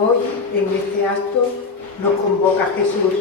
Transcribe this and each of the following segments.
Hoy, en este acto, nos convoca Jesús.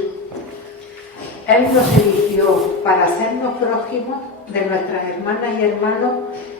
Él nos eligió para hacernos prójimos de nuestras hermanas y hermanos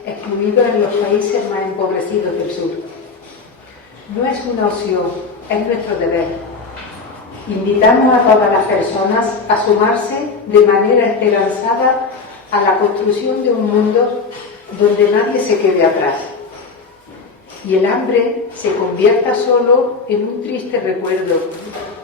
excluidos en los países más empobrecidos del sur. No es una opción, es nuestro deber. Invitamos a todas las personas a sumarse de manera esperanzada a la construcción de un mundo donde nadie se quede atrás y el hambre se convierta solo en un triste recuerdo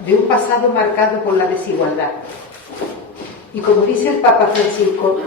de un pasado marcado por la desigualdad. Y como dice el Papa Francisco,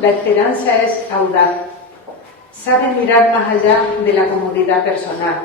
la esperanza es audaz, sabe mirar más allá de la comodidad personal,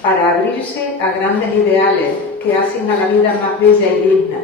para abrirse a grandes ideales que hacen a la vida más bella y digna.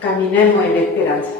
Caminemos en esperanza.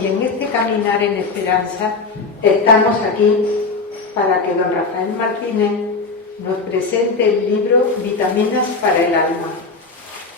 Y en este caminar en esperanza estamos aquí para que don Rafael Martínez nos presente el libro Vitaminas para el alma,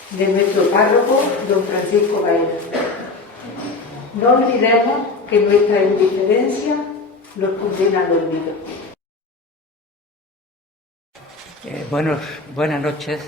de nuestro párroco don Francisco Baena. No olvidemos que nuestra indiferencia nos condena al olvido. Buenas noches,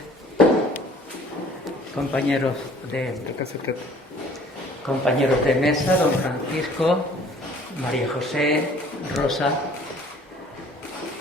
compañeros de mesa, don Francisco, María José, Rosa,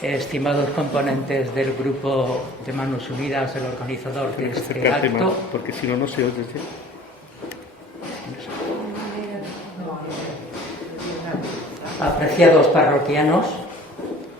estimados componentes del grupo de Manos Unidas, el organizador de este acto, porque si no, no se oye. apreciados parroquianos,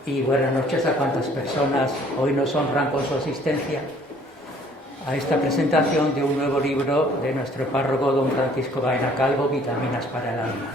y buenas noches a cuantas personas hoy nos honran con su asistencia a esta presentación de un nuevo libro de nuestro párroco don Francisco Baena Calvo, Vitaminas para el alma.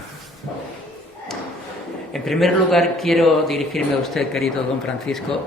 En primer lugar, quiero dirigirme a usted, querido don Francisco,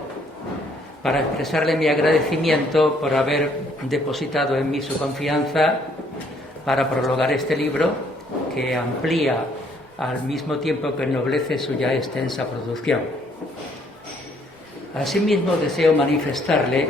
para expresarle mi agradecimiento por haber depositado en mí su confianza para prologar este libro que amplía al mismo tiempo que ennoblece su ya extensa producción. Asimismo, deseo manifestarle,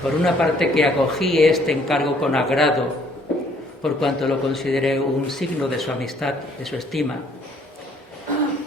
por una parte, que acogí este encargo con agrado, por cuanto lo consideré un signo de su amistad, de su estima.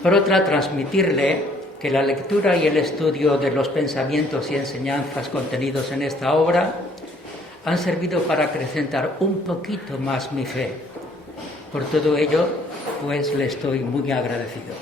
Por otra, transmitirle que la lectura y el estudio de los pensamientos y enseñanzas contenidos en esta obra han servido para acrecentar un poquito más mi fe. Por todo ello, pues le estoy muy agradecido.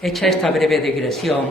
Hecha esta breve digresión,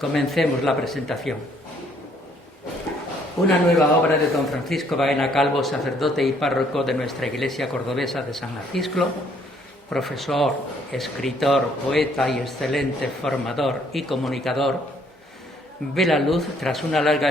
comencemos la presentación. Una nueva obra de don Francisco Baena Calvo, sacerdote y párroco de nuestra iglesia cordobesa de San Acisclo, profesor, escritor, poeta y excelente formador y comunicador, ve la luz tras una larga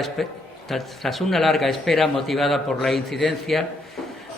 espera motivada por la incidencia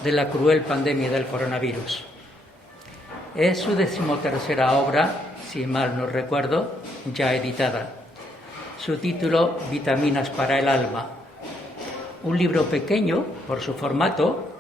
de la cruel pandemia del coronavirus. Es su 13ª obra, si mal no recuerdo, ya editada. Su título, Vitaminas para el alma. Un libro pequeño por su formato,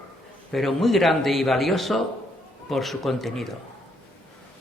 pero muy grande y valioso por su contenido.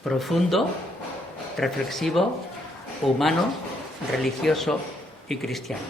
Profundo, reflexivo, humano, religioso y cristiano.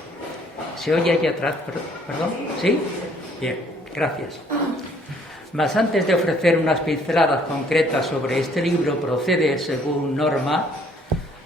¿Se oye allá atrás? ¿Perdón? ¿Sí? Bien, gracias. Mas antes de ofrecer unas pinceladas concretas sobre este libro, procede, según norma,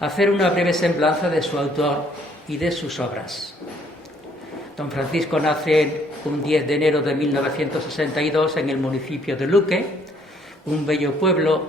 hacer una breve semblanza de su autor y de sus obras. Don Francisco nace un 10 de enero de 1962 en el municipio de Luque, un bello pueblo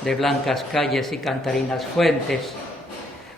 de blancas calles y cantarinas fuentes,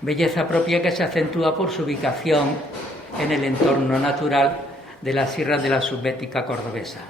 belleza propia que se acentúa por su ubicación en el entorno natural de la Sierra de la Subbética cordobesa.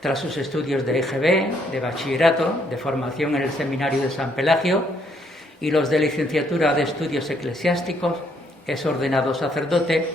Tras sus estudios de EGB, de bachillerato, de formación en el Seminario de San Pelagio y los de licenciatura de estudios eclesiásticos, es ordenado sacerdote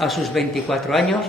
a sus 24 años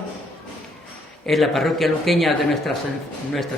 en la parroquia luqueña de Nuestra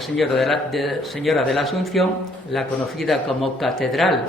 Señora de la Asunción, la conocida como Catedral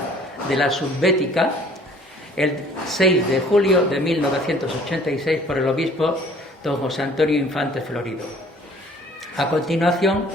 de la Subbética, el 6 de julio de 1986 por el obispo don José Antonio Infante Florido. A continuación,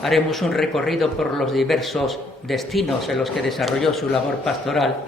haremos un recorrido por los diversos destinos en los que desarrolló su labor pastoral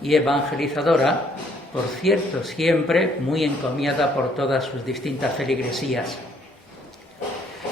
y evangelizadora, por cierto, siempre muy encomiada por todas sus distintas feligresías.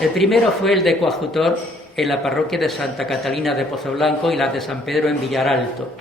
El primero fue el de coadjutor en la parroquia de Santa Catalina de Pozoblanco y la de San Pedro en Villaralto,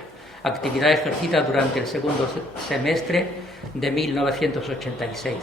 actividad ejercida durante el segundo semestre de 1986.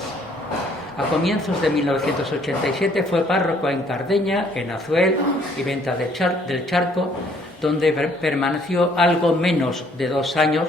A comienzos de 1987 fue párroco en Cardeña, en Azuel y Venta del Charco, donde permaneció algo menos de 2 años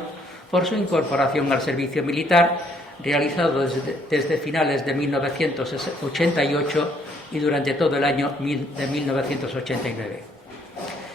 por su incorporación al servicio militar, realizado desde finales de 1988 y durante todo el año de 1989.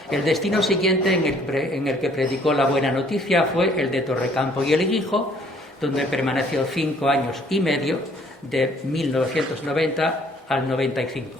El destino siguiente en el que predicó la buena noticia fue el de Torrecampo y El Guijo, donde permaneció 5 años y medio, de 1990 al 95.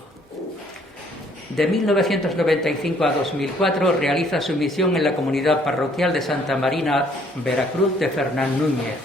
De 1995 a 2004 realiza su misión en la comunidad parroquial de Santa Marina, Veracruz, de Fernán Núñez.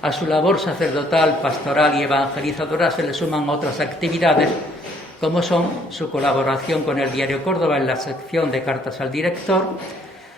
A su labor sacerdotal, pastoral y evangelizadora se le suman otras actividades, como son su colaboración con el Diario Córdoba en la sección de cartas al director,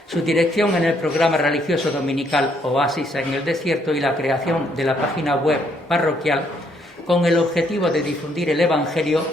su dirección en el programa religioso dominical Oasis en el Desierto y la creación de la página web parroquial con el objetivo de difundir el Evangelio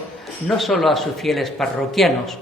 no solo a sus fieles parroquianos,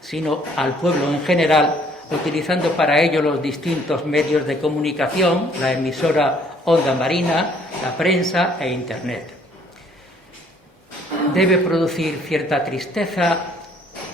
sino al pueblo en general, utilizando para ello los distintos medios de comunicación, la emisora Onda Marina, la prensa e Internet. Debe producir cierta tristeza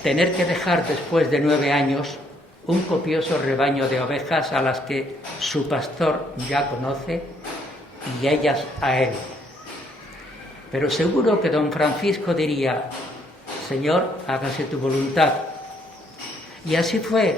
tener que dejar después de 9 años un copioso rebaño de ovejas a las que su pastor ya conoce y ellas a él. Pero seguro que don Francisco diría: Señor, hágase tu voluntad. Y así fue,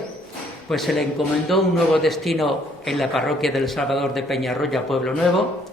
pues se le encomendó un nuevo destino en la parroquia del Salvador de Peñarroya, Pueblo Nuevo,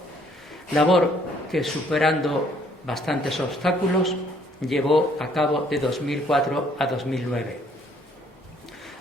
labor que, superando bastantes obstáculos, llevó a cabo de 2004 a 2009.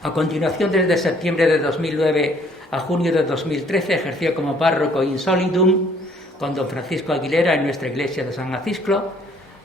A continuación, desde septiembre de 2009 a junio de 2013, ejerció como párroco in solidum con don Francisco Aguilera en nuestra iglesia de San Acisclo,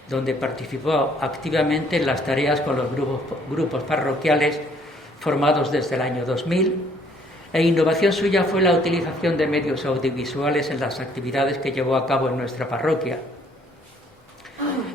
donde participó activamente en las tareas con los grupos parroquiales formados desde el año 2000, e innovación suya fue la utilización de medios audiovisuales en las actividades que llevó a cabo en nuestra parroquia.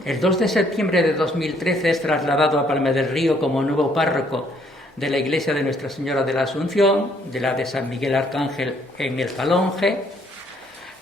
El 2 de septiembre de 2013 es trasladado a Palma del Río como nuevo párroco de la iglesia de Nuestra Señora de la Asunción, de la de San Miguel Arcángel en el Calonge,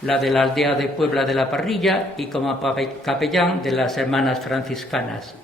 la de la aldea de Puebla de la Parrilla y como capellán de las Hermanas Franciscanas.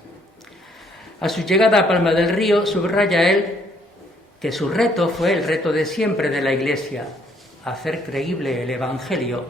A su llegada a Palma del Río subraya él que su reto fue el reto de siempre de la Iglesia, hacer creíble el Evangelio.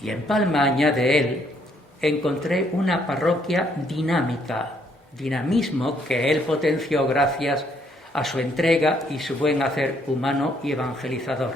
Y en Palma, añade él, encontré una parroquia dinámica, dinamismo que él potenció gracias a su entrega y su buen hacer humano y evangelizador.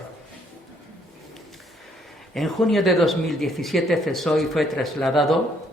En junio de 2017 cesó y fue trasladado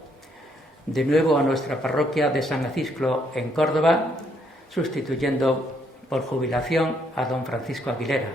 de nuevo a nuestra parroquia de San Acisclo en Córdoba, sustituyendo por jubilación a don Francisco Aguilera.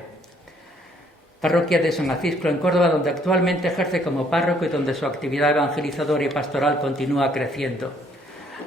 Parroquia de San Acisclo en Córdoba, donde actualmente ejerce como párroco y donde su actividad evangelizadora y pastoral continúa creciendo.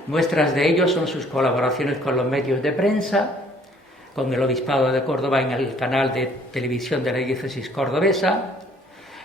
Muestras de ello son sus colaboraciones con los medios de prensa, con el Obispado de Córdoba en el canal de televisión de la diócesis cordobesa,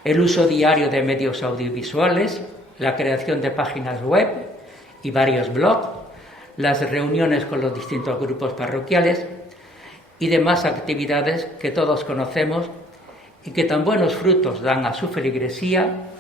el uso diario de medios audiovisuales, la creación de páginas web y varios blogs, las reuniones con los distintos grupos parroquiales y demás actividades que todos conocemos y que tan buenos frutos dan a su feligresía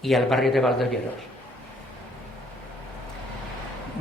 y al barrio de Valdoyeros.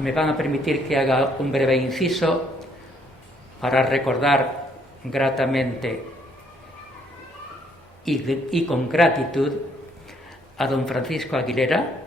Me van a permitir que haga un breve inciso para recordar gratamente y con gratitud a don Francisco Aguilera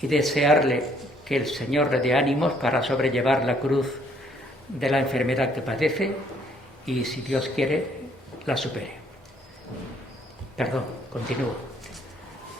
y desearle que el Señor le dé ánimos para sobrellevar la cruz de la enfermedad que padece y, si Dios quiere, la supere. Perdón, continúo.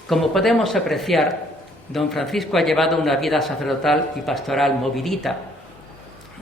Como podemos apreciar, don Francisco ha llevado una vida sacerdotal y pastoral movidita,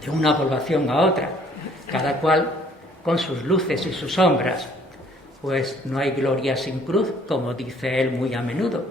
de una población a otra, cada cual con sus luces y sus sombras, pues no hay gloria sin cruz, como dice él muy a menudo,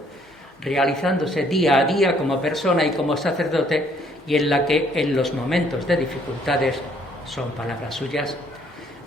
realizándose día a día como persona y como sacerdote, y en la que en los momentos de dificultades, son palabras suyas,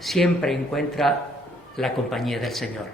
siempre encuentra la compañía del Señor.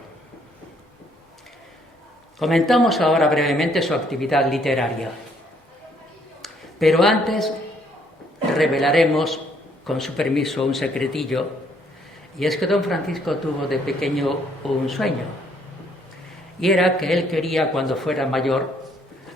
Comentamos ahora brevemente su actividad literaria, pero antes revelaremos, con su permiso, un secretillo, y es que don Francisco tuvo de pequeño un sueño. y era que él quería, cuando fuera mayor,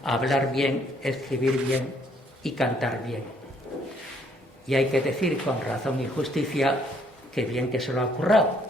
hablar bien, escribir bien y cantar bien. Y hay que decir con razón y justicia que bien que se lo ha currado.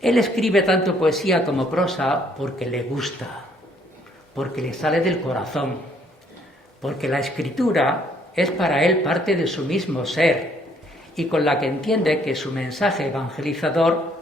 Él escribe tanto poesía como prosa porque le gusta, porque le sale del corazón, porque la escritura es para él parte de su mismo ser y con la que entiende que su mensaje evangelizador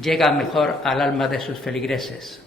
llega mejor al alma de sus feligreses.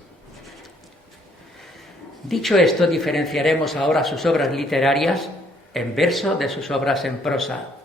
Dicho esto, diferenciaremos ahora sus obras literarias en verso de sus obras en prosa.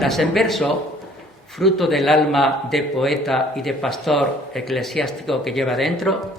Las en verso, fruto del alma de poeta y de pastor eclesiástico que lleva dentro,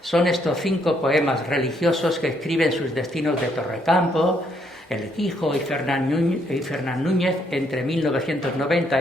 son estos 5 poemas religiosos que escriben sus destinos de Torrecampo, El Quijo y Fernán Núñez entre 1990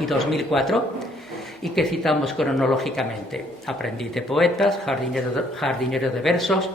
y 2004 y que citamos cronológicamente: Aprendiz de poetas, Jardinero de versos,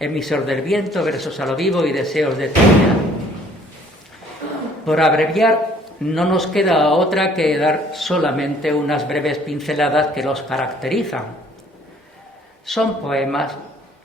Emisor del viento, Versos a lo vivo y Deseos de eternidad. Por abreviar, no nos queda otra que dar solamente unas breves pinceladas que los caracterizan. Son poemas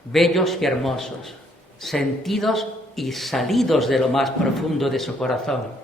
bellos y hermosos, sentidos y salidos de lo más profundo de su corazón.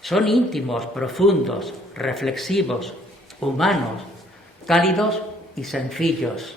Son íntimos, profundos, reflexivos, humanos, cálidos y sencillos.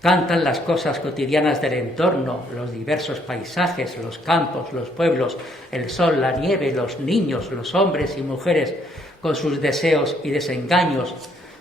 Cantan las cosas cotidianas del entorno, los diversos paisajes, los campos, los pueblos, el sol, la nieve, los niños, los hombres y mujeres, con sus deseos y desengaños,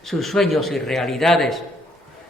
sus sueños y realidades,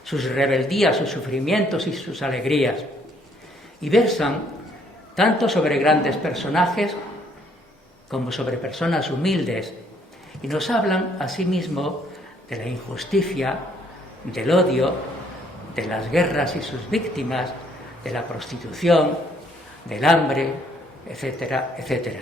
sus rebeldías, sus sufrimientos y sus alegrías. Y versan tanto sobre grandes personajes como sobre personas humildes, y nos hablan asimismo de la injusticia, del odio, de las guerras y sus víctimas, de la prostitución, del hambre, etcétera, etcétera.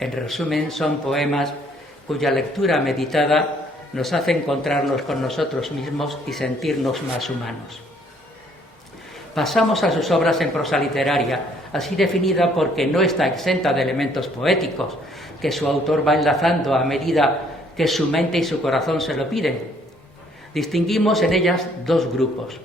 En resumen, son poemas cuya lectura meditada nos hace encontrarnos con nosotros mismos y sentirnos más humanos. Pasamos a sus obras en prosa literaria, así definida porque no está exenta de elementos poéticos, que su autor va enlazando a medida que su mente y su corazón se lo piden. Distinguimos en ellas 2 grupos.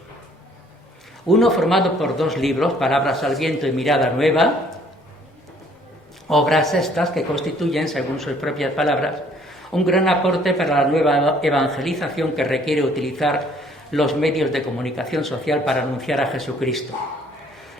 Uno formado por 2 libros, Palabras al viento y Mirada nueva, obras estas que constituyen, según sus propias palabras, un gran aporte para la nueva evangelización que requiere utilizar los medios de comunicación social para anunciar a Jesucristo.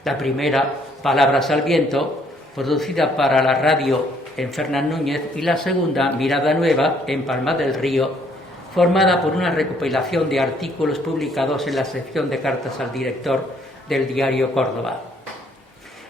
La primera, Palabras al viento, producida para la radio en Fernán Núñez, y la segunda, Mirada nueva, en Palma del Río, formada por una recopilación de artículos publicados en la sección de cartas al director del diario Córdoba.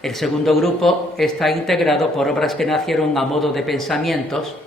El segundo grupo está integrado por obras que nacieron a modo de pensamientos,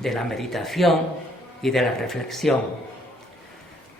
de la meditación y de la reflexión.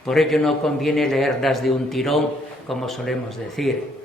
Por ello no conviene leerlas de un tirón, como solemos decir,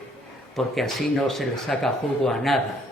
porque así no se le saca jugo a nada.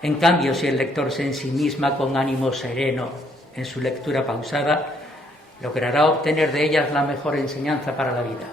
En cambio, si el lector se ensimisma con ánimo sereno en su lectura pausada, logrará obtener de ellas la mejor enseñanza para la vida.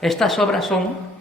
Estas obras son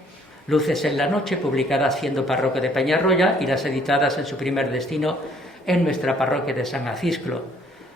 Luces en la noche, publicadas siendo parroquia de Peñarroya, y las editadas en su primer destino en nuestra parroquia de San Acisclo,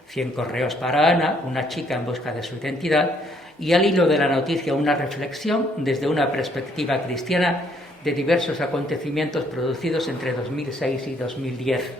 100 correos para Ana, una chica en busca de su identidad, y al hilo de la noticia una reflexión desde una perspectiva cristiana de diversos acontecimientos producidos entre 2006 y 2010.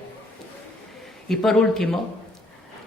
Y por último,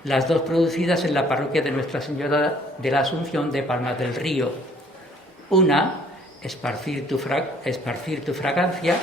las 2 producidas en la parroquia de Nuestra Señora de la Asunción de Palma del Río. Una, Esparcir tu fragancia,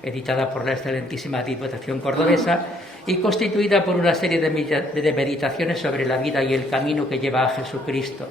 editada por la excelentísima Diputación Cordobesa y constituida por una serie de meditaciones sobre la vida y el camino que lleva a Jesucristo.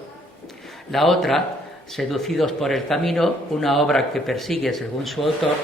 La otra, Seducidos por el camino, una obra que persigue, según su autor,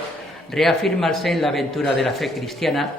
reafirmarse en la aventura de la fe cristiana,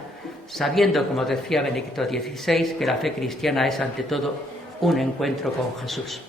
sabiendo, como decía Benedicto XVI, que la fe cristiana es ante todo un encuentro con Jesús.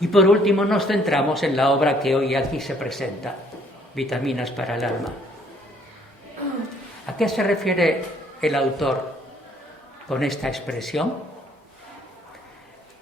Y por último nos centramos en la obra que hoy aquí se presenta, Vitaminas para el alma. ¿A qué se refiere el autor con esta expresión?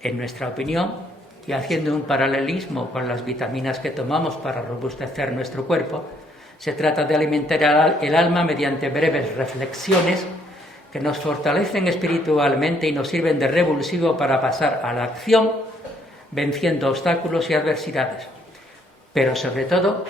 En nuestra opinión, y haciendo un paralelismo con las vitaminas que tomamos para robustecer nuestro cuerpo, se trata de alimentar el alma mediante breves reflexiones que nos fortalecen espiritualmente y nos sirven de revulsivo para pasar a la acción, venciendo obstáculos y adversidades, pero sobre todo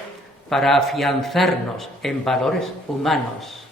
para afianzarnos en valores humanos,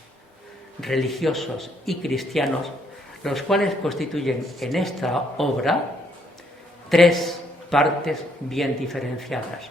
religiosos y cristianos, los cuales constituyen en esta obra 3 partes bien diferenciadas.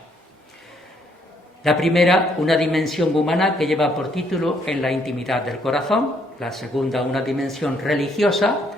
La primera, una dimensión humana que lleva por título En la intimidad del corazón. La segunda, una dimensión religiosa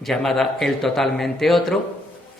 llamada El totalmente otro.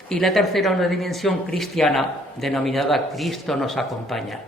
Y la tercera, una dimensión cristiana denominada Cristo nos acompaña.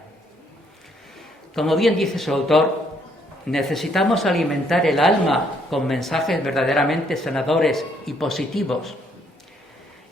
Como bien dice su autor, necesitamos alimentar el alma con mensajes verdaderamente sanadores y positivos.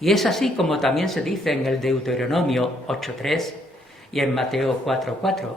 Y es así como también se dice en el Deuteronomio 8:3 y en Mateo 4:4,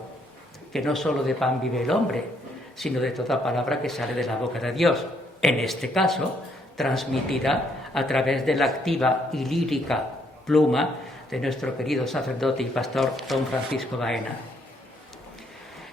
que no solo de pan vive el hombre, sino de toda palabra que sale de la boca de Dios, en este caso transmitida a través de la activa y lírica pluma de nuestro querido sacerdote y pastor don Francisco Baena.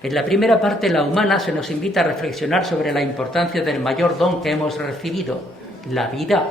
En la primera parte, la humana, se nos invita a reflexionar sobre la importancia del mayor don que hemos recibido, la vida,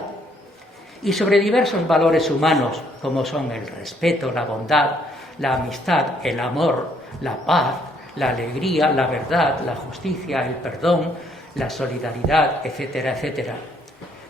y sobre diversos valores humanos, como son el respeto, la bondad, la amistad, el amor, la paz, la alegría, la verdad, la justicia, el perdón, la solidaridad, etcétera, etcétera.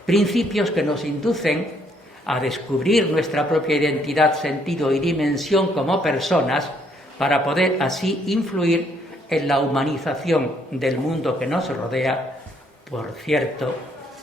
Principios que nos inducen a descubrir nuestra propia identidad, sentido y dimensión como personas para poder así influir en la humanización del mundo que nos rodea, por cierto,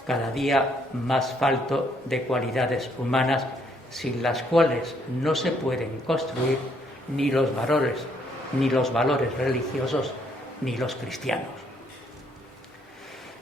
cada día más falto de cualidades humanas, sin las cuales no se pueden construir ni los valores religiosos, ni los cristianos.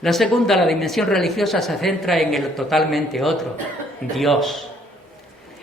La segunda, la dimensión religiosa, se centra en el totalmente otro, Dios.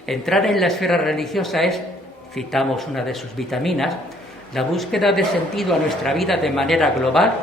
Entrar en la esfera religiosa es, citamos una de sus vitaminas, la búsqueda de sentido a nuestra vida de manera global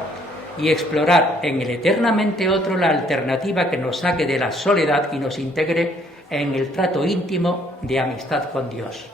y explorar en el eternamente otro la alternativa que nos saque de la soledad y nos integre en el trato íntimo de amistad con Dios.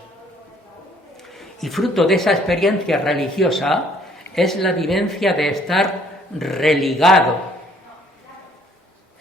Y fruto de esa experiencia religiosa es la vivencia de estar religado.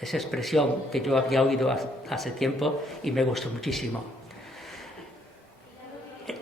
Esa expresión que yo había oído hace tiempo y me gustó muchísimo.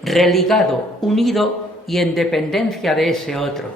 Religado, unido y en dependencia de ese otro.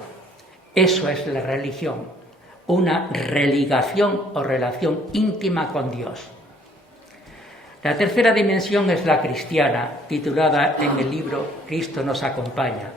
Eso es la religión, una religación o relación íntima con Dios. La tercera dimensión es la cristiana, titulada en el libro Cristo nos acompaña.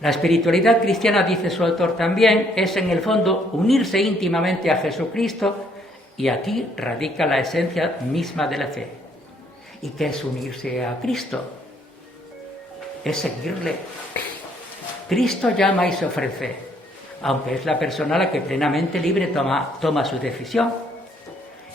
La espiritualidad cristiana, dice su autor también, es en el fondo unirse íntimamente a Jesucristo, y aquí radica la esencia misma de la fe. ¿Y qué es unirse a Cristo? Es seguirle. Cristo llama y se ofrece, aunque es la persona la que plenamente libre toma su decisión.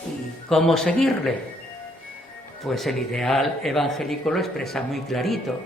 ¿Y cómo seguirle? Pues el ideal evangélico lo expresa muy clarito.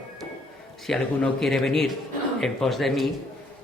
Si alguno quiere venir en pos de mí,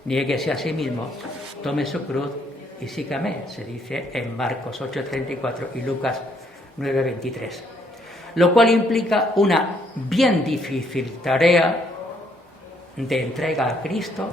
niéguese a sí mismo, tome su cruz y sígame, se dice en Marcos 8:34 y Lucas 9:23. Lo cual implica una bien difícil tarea de entrega a Cristo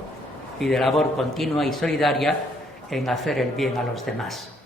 y de labor continua y solidaria en hacer el bien a los demás.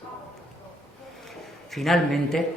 Finalmente,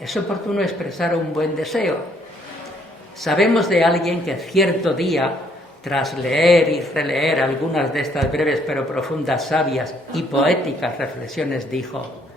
es oportuno expresar un buen deseo. Sabemos de alguien que cierto día, tras leer y releer algunas de estas breves pero profundas, sabias y poéticas reflexiones, dijo: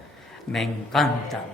«Me encantan».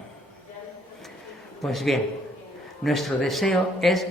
Pues bien, nuestro deseo es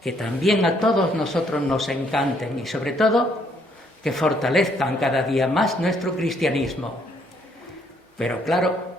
que también a todos nosotros nos encanten y, sobre todo, que fortalezcan cada día más nuestro cristianismo. Pero claro,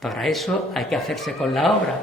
para eso hay que hacerse con la obra,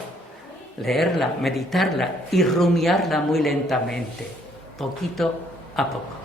leerla, meditarla y rumiarla muy lentamente, poquito a poco.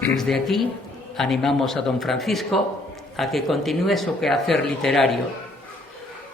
Desde aquí animamos a don Francisco a que continúe su quehacer literario,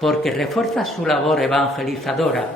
porque refuerza su labor evangelizadora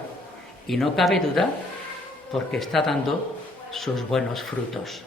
y no cabe duda porque está dando sus buenos frutos.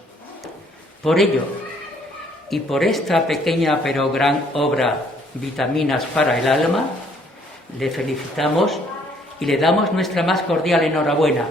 Por ello, y por esta pequeña pero gran obra, Vitaminas para el alma, le felicitamos y le damos nuestra más cordial enhorabuena,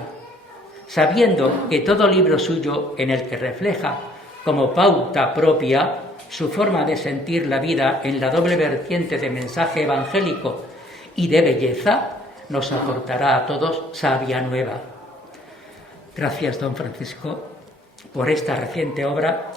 sabiendo que todo libro suyo en el que refleja como pauta propia su forma de sentir la vida en la doble vertiente de mensaje evangélico y de belleza, nos aportará a todos savia nueva. Gracias, don Francisco, por esta reciente obra,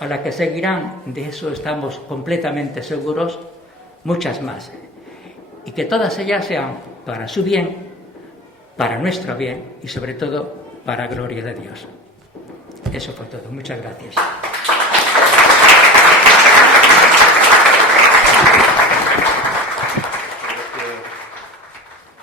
a la que seguirán, de eso estamos completamente seguros, muchas más. Y que todas ellas sean para su bien, para nuestro bien y sobre todo para gloria de Dios. Eso fue todo. Muchas gracias.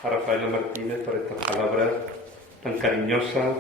A Rafaela Martínez por estas palabras tan cariñosas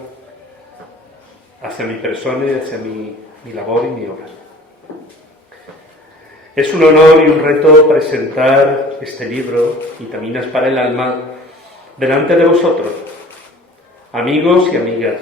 hacia mi persona y hacia mi labor y mi obra. Es un honor y un reto presentar este libro, Vitaminas para el Alma, delante de vosotros, amigos y amigas,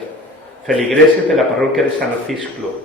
feligreses de la parroquia de San Acisclo,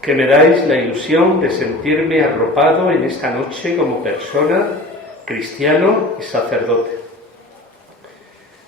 que me dais la ilusión de sentirme arropado en esta noche como persona, cristiano y sacerdote.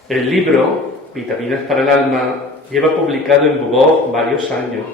El libro, Vitaminas para el Alma, lleva publicado en Bubov varios años,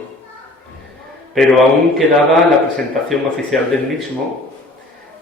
pero aún quedaba la presentación oficial del mismo,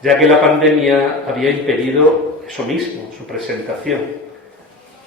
ya que la pandemia había impedido eso mismo, su presentación.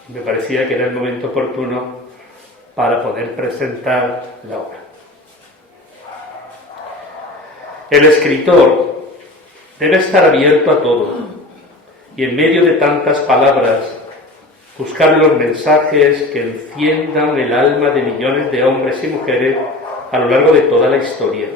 Me parecía que era el momento oportuno para poder presentar la obra. El escritor debe estar abierto a todo y en medio de tantas palabras buscar los mensajes que enciendan el alma de millones de hombres y mujeres a lo largo de toda la historia.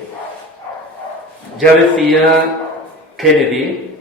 Ya decía Kennedy,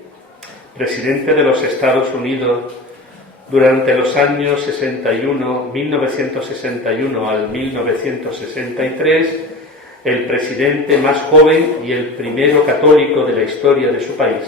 presidente de los Estados Unidos, durante los años 1961 al 1963, el presidente más joven y el primero católico de la historia de su país,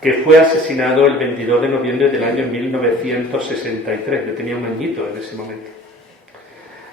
que fue asesinado el 22 de noviembre del año 1963. Yo tenía un añito en ese momento.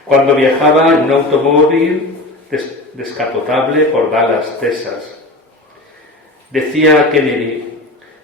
Cuando viajaba en un automóvil descapotable por Dallas, Texas. Decía Kennedy,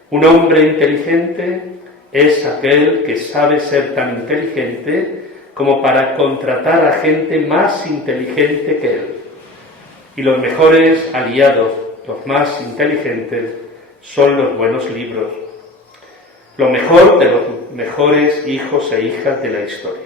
un hombre inteligente es aquel que sabe ser tan inteligente como para contratar a gente más inteligente que él. Y los mejores aliados, los más inteligentes, son los buenos libros, lo mejor de los mejores hijos e hijas de la historia.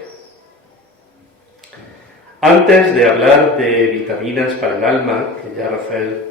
Antes de hablar de vitaminas para el alma, que ya Rafael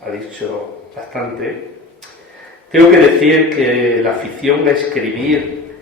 ha dicho bastante, tengo que decir que la afición a escribir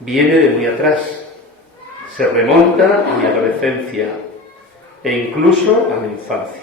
viene de muy atrás, se remonta a mi adolescencia e incluso a mi infancia.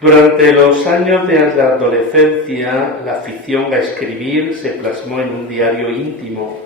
Durante los años de la adolescencia, la afición a escribir se plasmó en un diario íntimo,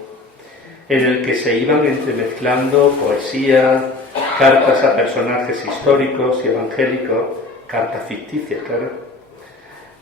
en el que se iban entremezclando poesía, cartas a personajes históricos y evangélicos, cartas ficticias, claro,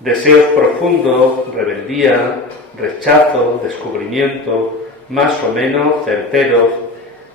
deseos profundos, rebeldía, rechazo, descubrimiento, más o menos certeros,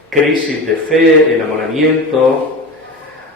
crisis de fe, enamoramiento,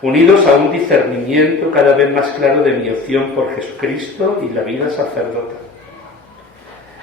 unidos a un discernimiento cada vez más claro de mi opción por Jesucristo y la vida sacerdota.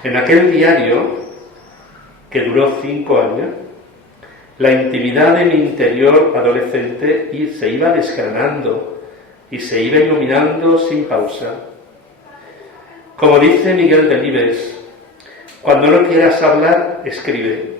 En aquel diario, que duró 5 años, la intimidad de mi interior adolescente se iba desgranando y se iba iluminando sin pausa. Como dice Miguel Delibes, cuando no quieras hablar, escribe.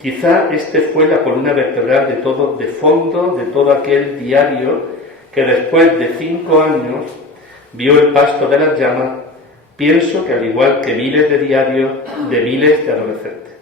Quizá este fue la columna vertebral de fondo de todo aquel diario que después de 5 años vio el pasto de las llamas. Pienso que al igual que miles de diarios de miles de adolescentes.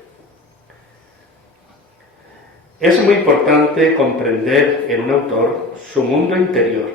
Es muy importante comprender en un autor su mundo interior,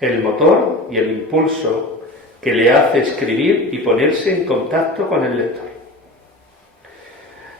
el motor y el impulso que le hace escribir y ponerse en contacto con el lector.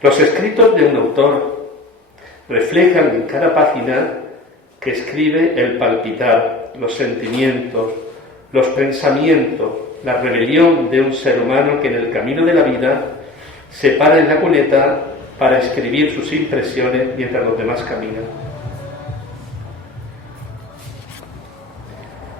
Los escritos de un autor reflejan en cada página que escribe el palpitar, los sentimientos, los pensamientos, la rebelión de un ser humano que en el camino de la vida se para en la cuneta para escribir sus impresiones mientras los demás caminan.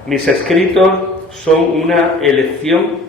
Mis escritos son una elección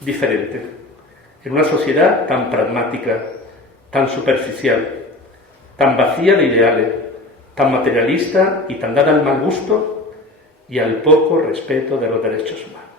diferente en una sociedad tan pragmática, tan superficial, tan vacía de ideales, tan materialista y tan dada al mal gusto. y al poco respeto de los derechos humanos,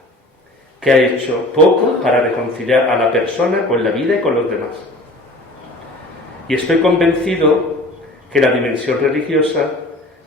que ha hecho poco para reconciliar a la persona con la vida y con los demás. Y estoy convencido que la dimensión religiosa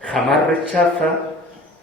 jamás rechaza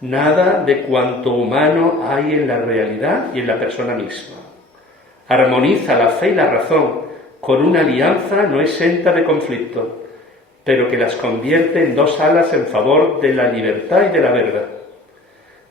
nada de cuanto humano hay en la realidad y en la persona misma. Armoniza la fe y la razón con una alianza no exenta de conflicto, pero que las convierte en dos alas en favor de la libertad y de la verdad.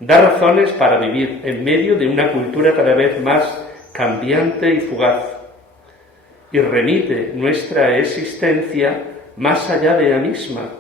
Da razones para vivir en medio de una cultura cada vez más cambiante y fugaz, y remite nuestra existencia más allá de ella misma,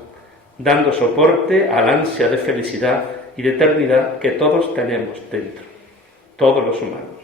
dando soporte al ansia de felicidad y de eternidad que todos tenemos dentro, todos los humanos.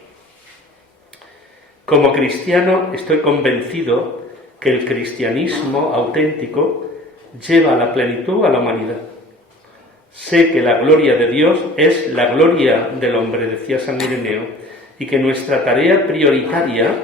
Como cristiano estoy convencido que el cristianismo auténtico lleva a la plenitud a la humanidad. Sé que la gloria de Dios es la gloria del hombre, decía San Ireneo, y que nuestra tarea prioritaria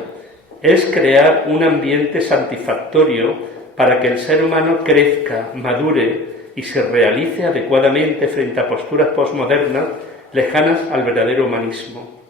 es crear un ambiente satisfactorio para que el ser humano crezca, madure y se realice adecuadamente frente a posturas posmodernas lejanas al verdadero humanismo.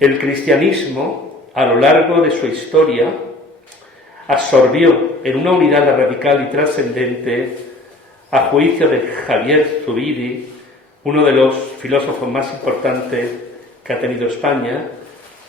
El cristianismo, a lo largo de su historia, absorbió en una unidad radical y trascendente, a juicio de Javier Zubiri, uno de los filósofos más importantes que ha tenido España,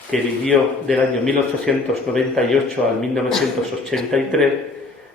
que vivió del año 1898 al 1983,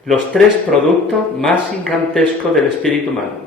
los tres productos más gigantescos del espíritu humano: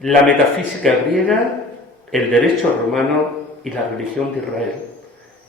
la metafísica griega, el derecho romano y la religión de Israel,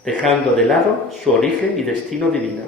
dejando de lado su origen y destino divino.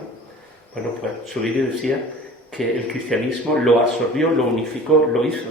Bueno, pues Zubiri decía que el cristianismo lo absorbió, lo unificó, lo hizo,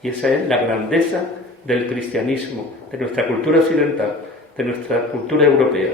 y esa es la grandeza del cristianismo, de nuestra cultura occidental, de nuestra cultura europea.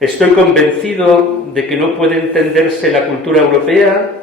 Estoy convencido de que no puede entenderse la cultura europea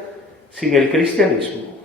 sin el cristianismo.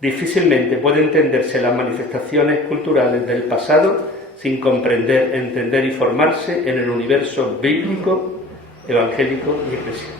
Difícilmente puede entenderse las manifestaciones culturales del pasado sin comprender, entender y formarse en el universo bíblico, evangélico y eclesial.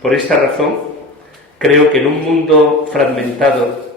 Por esta razón, creo que en un mundo fragmentado,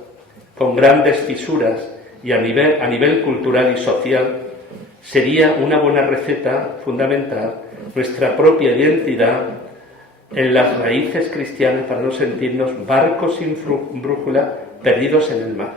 con grandes fisuras y a nivel cultural y social, sería una buena receta fundamental nuestra propia identidad en las raíces cristianas para no sentirnos barcos sin brújula perdidos en el mar.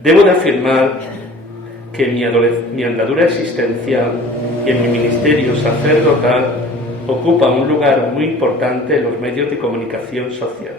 Debo de afirmar que en mi andadura existencial y en mi ministerio sacerdotal ocupa un lugar muy importante en los medios de comunicación social,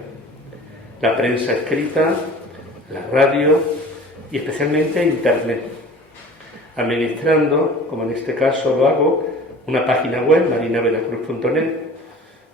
la prensa escrita, la radio y especialmente Internet, administrando, como en este caso lo hago, una página web, marinaveracruz.net,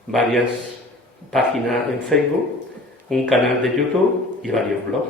varias páginas en Facebook, un canal de YouTube y varios blogs.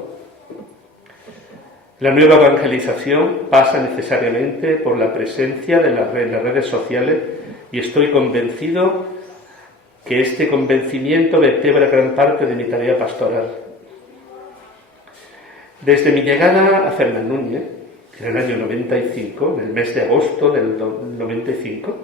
La nueva evangelización pasa necesariamente por la presencia de las redes sociales y estoy convencido que este convencimiento vertebra gran parte de mi tarea pastoral. Desde mi llegada a Fernandúñez, en el año 95, en el mes de agosto del 95,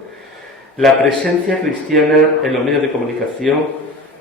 la presencia cristiana en los medios de comunicación,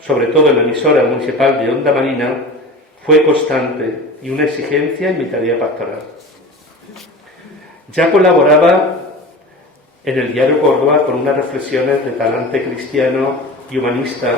sobre todo en la emisora municipal de Onda Marina, fue constante y una exigencia en mi tarea pastoral. Ya colaboraba en el diario Córdoba con unas reflexiones de talante cristiano y humanista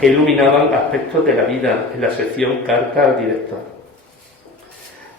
que iluminaban aspectos de la vida en la sección Carta al Director.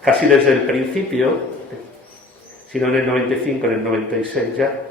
Casi desde el principio, si no en el 95, en el 96 ya,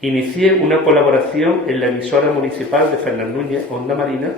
inicié una colaboración en la emisora municipal de Fernandúñez, Onda Marina,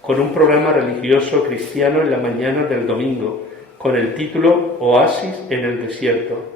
con un programa religioso cristiano en la mañana del domingo, con el título Oasis en el desierto,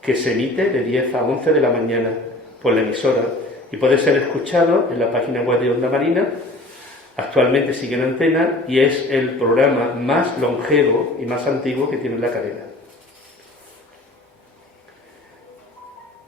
que se emite de 10 a 11 de la mañana por la emisora y puede ser escuchado en la página web de Onda Marina. Actualmente sigue en antena y es el programa más longevo y más antiguo que tiene la cadena.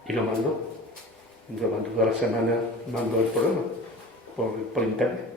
Y lo mando toda la semana, mando el programa por internet.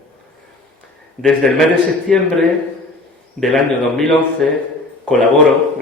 Desde el mes de septiembre del año 2011 colaboro,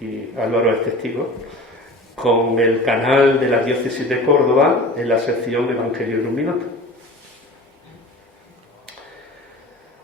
y Álvaro es testigo, con el canal de la Diócesis de Córdoba en la sección Evangelio en un Minuto.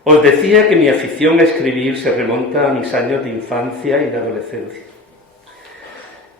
Os decía que mi afición a escribir se remonta a mis años de infancia y de adolescencia.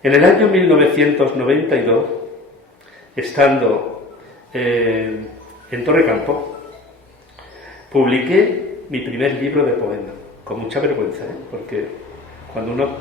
En el año 1992, estando en Torrecampo, publiqué mi primer libro de poemas, con mucha vergüenza, porque cuando uno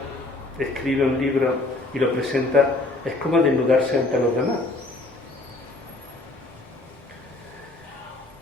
escribe un libro y lo presenta, es como desnudarse ante los demás.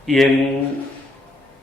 Y en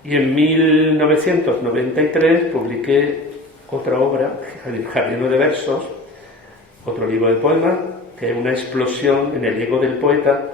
1993 publiqué otra obra, El jardín de versos, otro libro de poemas, que es una explosión en el ego del poeta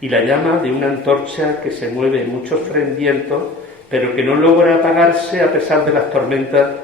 y la llama de una antorcha que se mueve en muchos vientos, pero que no logra apagarse a pesar de las tormentas,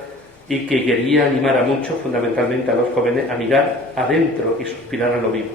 y que quería animar a muchos, fundamentalmente a los jóvenes, a mirar adentro y suspirar a lo vivo.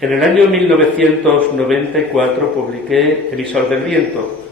En el año 1994 publiqué El visor del viento,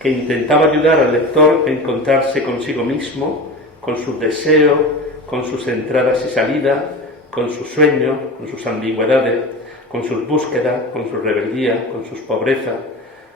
que intentaba ayudar al lector a encontrarse consigo mismo, con sus deseos, con sus entradas y salidas, con sus sueños, con sus ambigüedades, con sus búsquedas, con su rebeldía, con sus pobrezas,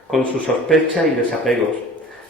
con sus sospechas y desapegos,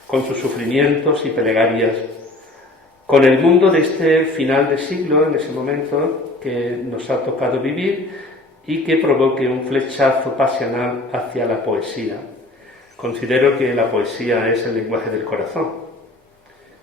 con sus sufrimientos y plegarias, con el mundo de este final de siglo, en ese momento que nos ha tocado vivir, y que provoque un flechazo pasional hacia la poesía. Considero que la poesía es el lenguaje del corazón,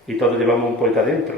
y todos llevamos un poeta dentro.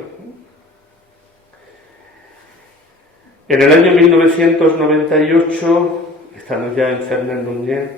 En el año 1998, estando ya en Fernández Núñez,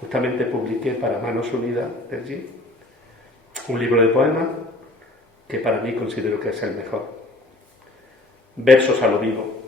justamente publiqué para Manos Unidas del GI un libro de poemas que para mí considero que es el mejor. Versos a lo vivo,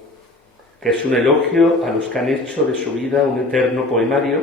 que es un elogio a los que han hecho de su vida un eterno poemario,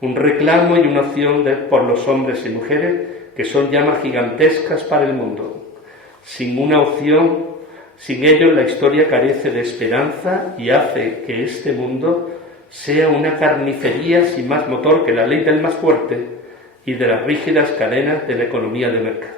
un reclamo y una opción por los hombres y mujeres que son llamas gigantescas para el mundo. Sin una opción, sin ellos la historia carece de esperanza y hace que este mundo sea una carnicería sin más motor que la ley del más fuerte y de las rígidas cadenas de la economía de mercado.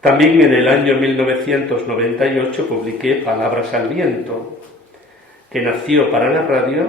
También en el año 1998 publiqué Palabras al viento, que nació para la radio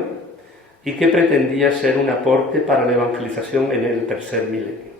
y que pretendía ser un aporte para la evangelización en el tercer milenio.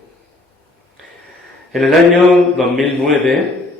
En el año 2009,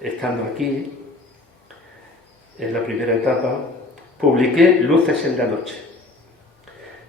estando aquí, en la primera etapa, publiqué Luces en la noche.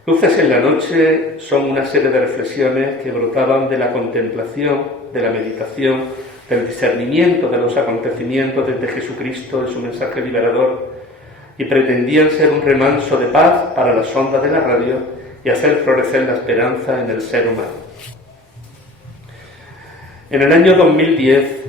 Luces en la noche son una serie de reflexiones que brotaban de la contemplación, de la meditación, del discernimiento de los acontecimientos desde Jesucristo, de su mensaje liberador, y pretendían ser un remanso de paz para las ondas de la radio y hacer florecer la esperanza en el ser humano. En el año 2010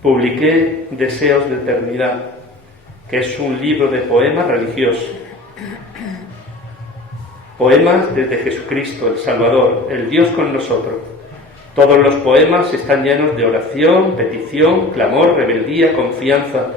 publiqué Deseos de eternidad, que es un libro de poemas religiosos. Poemas desde Jesucristo, el Salvador, el Dios con nosotros. Todos los poemas están llenos de oración, petición, clamor, rebeldía, confianza.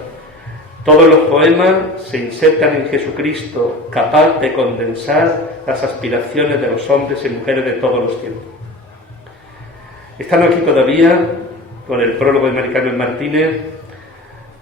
Todos los poemas se insertan en Jesucristo, capaz de condensar las aspiraciones de los hombres y mujeres de todos los tiempos. Estando aquí todavía, con el prólogo de Mari Carmen Martínez,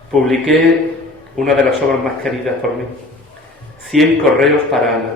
publiqué una de las obras más queridas por mí, 100 correos para Ana.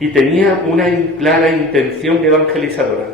Y tenía una clara intención evangelizadora.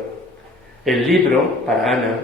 El libro, para Ana,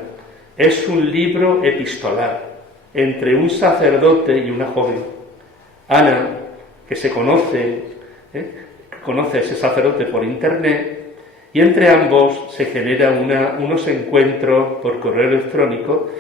es un libro epistolar entre un sacerdote y una joven. Ana, que se conoce a ese sacerdote por internet, y entre ambos se generan unos encuentros por correo electrónico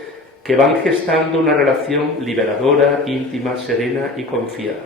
que van gestando una relación liberadora, íntima, serena y confiada.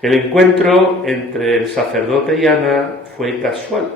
El encuentro entre el sacerdote y Ana fue casual,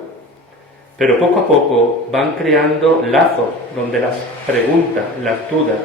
pero poco a poco van creando lazos donde las preguntas, las dudas,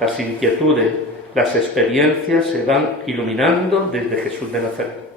las inquietudes, las experiencias se van iluminando desde Jesús de Nazaret.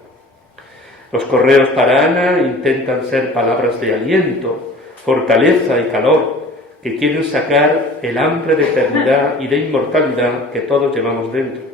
Los correos para Ana intentan ser palabras de aliento, fortaleza y calor, que quieren sacar el hambre de eternidad y de inmortalidad que todos llevamos dentro.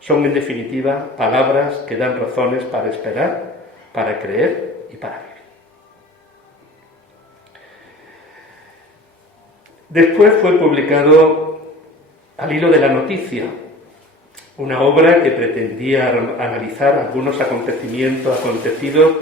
Son, en definitiva, palabras que dan razones para esperar, para creer y para vivir. Después fue publicado Al hilo de la noticia, una obra que pretendía analizar algunos acontecimientos acontecidos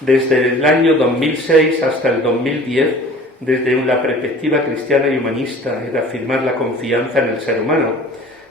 desde el año 2006 hasta el 2010, desde una perspectiva cristiana y humanista, de afirmar la confianza en el ser humano,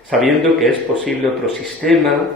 sabiendo que es posible otro sistema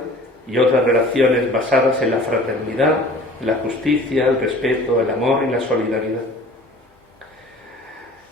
y otras relaciones basadas en la fraternidad, en la justicia, el respeto, el amor y la solidaridad.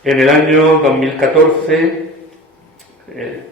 En el año 2014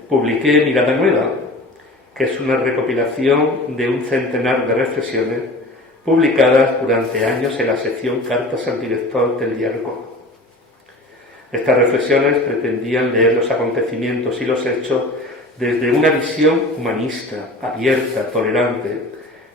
publiqué Mirada Nueva, que es una recopilación de un centenar de reflexiones publicadas durante años en la sección Cartas al Director del Diario Córdoba. Estas reflexiones pretendían leer los acontecimientos y los hechos desde una visión humanista, abierta, tolerante,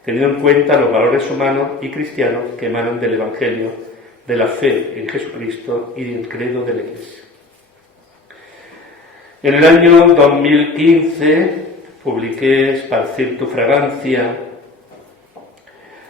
teniendo en cuenta los valores humanos y cristianos que emanan del Evangelio, de la fe en Jesucristo y del credo de la Iglesia. En el año 2015 publiqué Esparcir tu fragancia,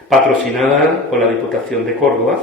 patrocinada por la Diputación de Córdoba,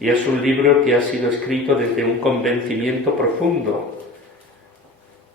y es un libro que ha sido escrito desde un convencimiento profundo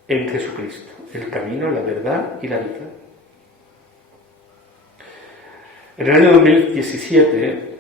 en Jesucristo, el camino, la verdad y la vida. En el año 2017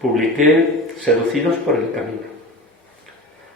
publiqué Seducidos por el camino,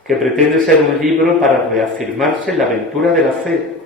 que pretende ser un libro para reafirmarse en la aventura de la fe,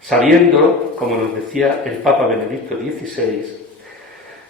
sabiendo, como nos decía el Papa Benedicto XVI,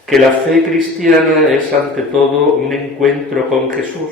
que la fe cristiana es ante todo un encuentro con Jesús,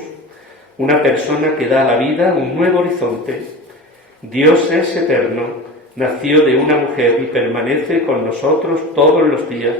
una persona que da a la vida un nuevo horizonte. Dios es eterno, nació de una mujer y permanece con nosotros todos los días.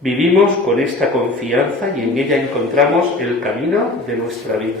Vivimos con esta confianza y en ella encontramos el camino de nuestra vida.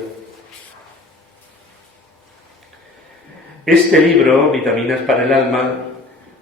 Este libro, Vitaminas para el Alma,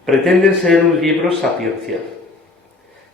pretende ser un libro sapiencial,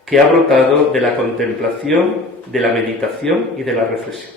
que ha brotado de la contemplación, de la meditación y de la reflexión.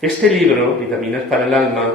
Este libro, Vitaminas para el Alma,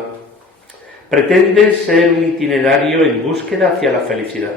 pretende ser un itinerario en búsqueda hacia la felicidad,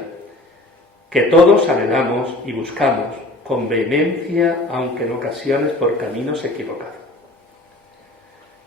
que todos anhelamos y buscamos con vehemencia, aunque en ocasiones por caminos equivocados.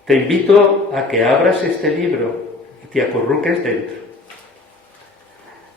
Te invito a que abras este libro y te acurruques dentro,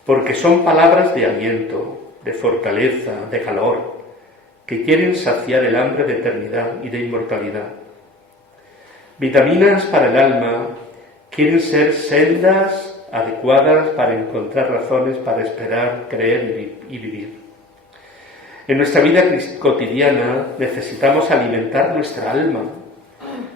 porque son palabras de aliento, de fortaleza, de calor, que quieren saciar el hambre de eternidad y de inmortalidad. Vitaminas para el alma quieren ser sendas adecuadas para encontrar razones para esperar, creer y vivir. En nuestra vida cotidiana necesitamos alimentar nuestra alma,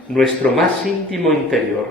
nuestro más íntimo interior,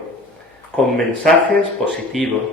con mensajes positivos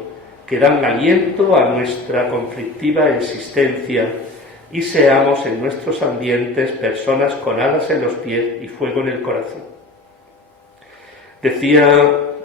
que dan aliento a nuestra conflictiva existencia y seamos en nuestros ambientes personas con alas en los pies y fuego en el corazón. Decía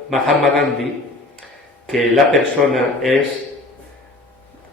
Mahatma Gandhi que la persona es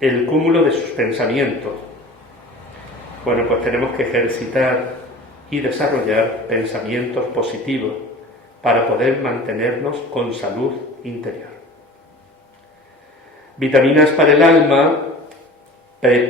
el cúmulo de sus pensamientos. Bueno, pues tenemos que ejercitar y desarrollar pensamientos positivos para poder mantenernos con salud interior. Vitaminas para el alma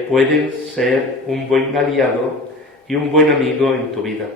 pueden ser un buen aliado y un buen amigo en tu vida.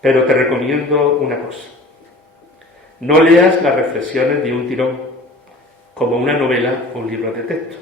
Pero te recomiendo una cosa. No leas las reflexiones de un tirón, como una novela o un libro de texto.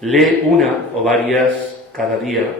Lee una o varias cada día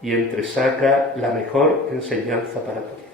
y entresaca la mejor enseñanza para tu vida.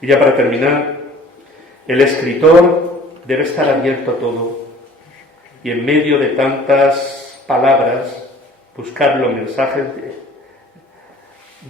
Y ya para terminar, el escritor debe estar abierto a todo y en medio de tantas palabras buscar los mensajes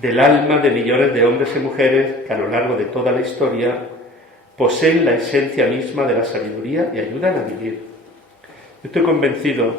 del alma de millones de hombres y mujeres que a lo largo de toda la historia poseen la esencia misma de la sabiduría y ayudan a vivir. Yo estoy convencido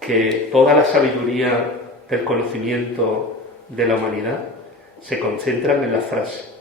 que toda la sabiduría del conocimiento de la humanidad se concentran en la frase.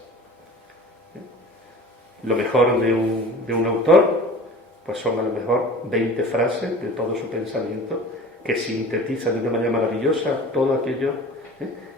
Lo mejor de un autor pues son a lo mejor 20 frases de todo su pensamiento que sintetizan de una manera maravillosa todo aquello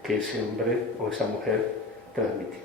que ese hombre o esa mujer transmitió.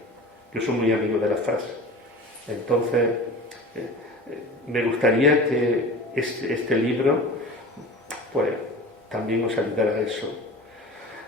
Yo soy muy amigo de las frases. Entonces, me gustaría que este libro pues también os ayudara a eso.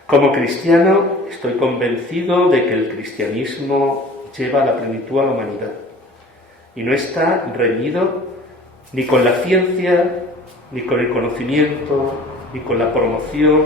Como cristiano, estoy convencido de que el cristianismo lleva a la plenitud a la humanidad y no está reñido ni con la ciencia, ni con el conocimiento, ni con la promoción,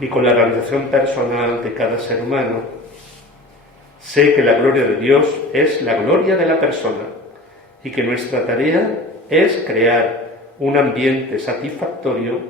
ni con la realización personal de cada ser humano. Sé que la gloria de Dios es la gloria de la persona y que nuestra tarea es crear un ambiente satisfactorio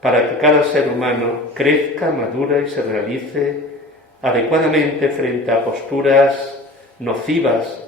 para que cada ser humano crezca, madure y se realice adecuadamente frente a posturas nocivas,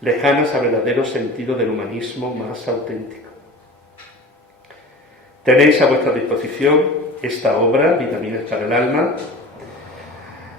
lejanas al verdadero sentido del humanismo más auténtico. Tenéis a vuestra disposición esta obra, Vitaminas para el Alma.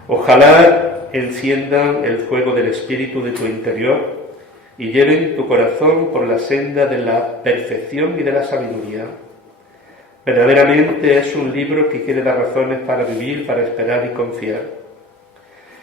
Ojalá enciendan el fuego del espíritu de tu interior y lleven tu corazón por la senda de la perfección y de la sabiduría. Verdaderamente es un libro que quiere dar razones para vivir, para esperar y confiar.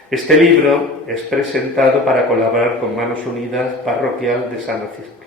Este libro es presentado para colaborar con Manos Unidas Parroquial de San Francisco.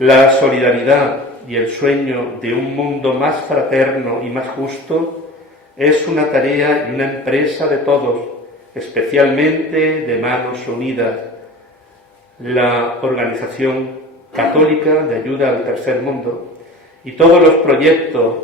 La solidaridad y el sueño de un mundo más fraterno y más justo es una tarea y una empresa de todos, especialmente de Manos Unidas, la organización católica de ayuda al tercer mundo, y todos los proyectos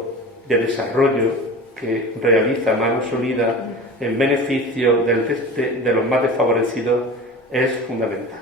de desarrollo que realiza Manos Unidas en beneficio de los más desfavorecidos es fundamental.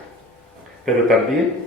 Pero también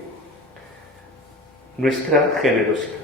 nuestra generosidad.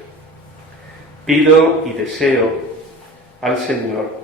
Pido y deseo al Señor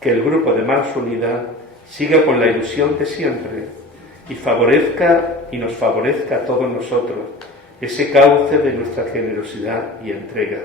que el grupo de Manos Unidas siga con la ilusión de siempre y favorezca y nos favorezca a todos nosotros ese cauce de nuestra generosidad y entrega.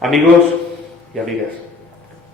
Amigos y amigas,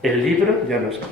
el libro ya no es mío,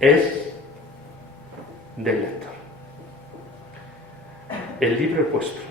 es del lector. El libro es vuestro.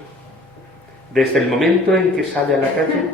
Desde el momento en que sale a la calle,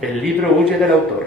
el libro huye del autor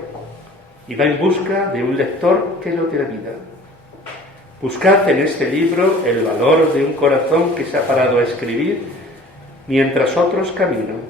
y va en busca de un lector que lo dé vida. Buscad en este libro el valor de un corazón que se ha parado a escribir mientras otros caminan.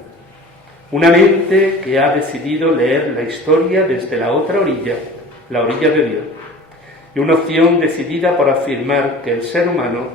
Una mente que ha decidido leer la historia desde la otra orilla, la orilla de Dios. Y una opción decidida por afirmar que el ser humano,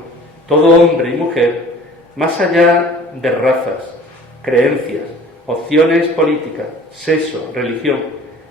todo hombre y mujer, más allá de razas, creencias, opciones políticas, sexo, religión,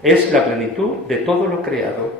es la plenitud de todo lo creado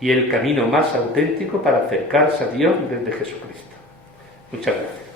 y el camino más auténtico para acercarse a Dios desde Jesucristo. Muchas gracias.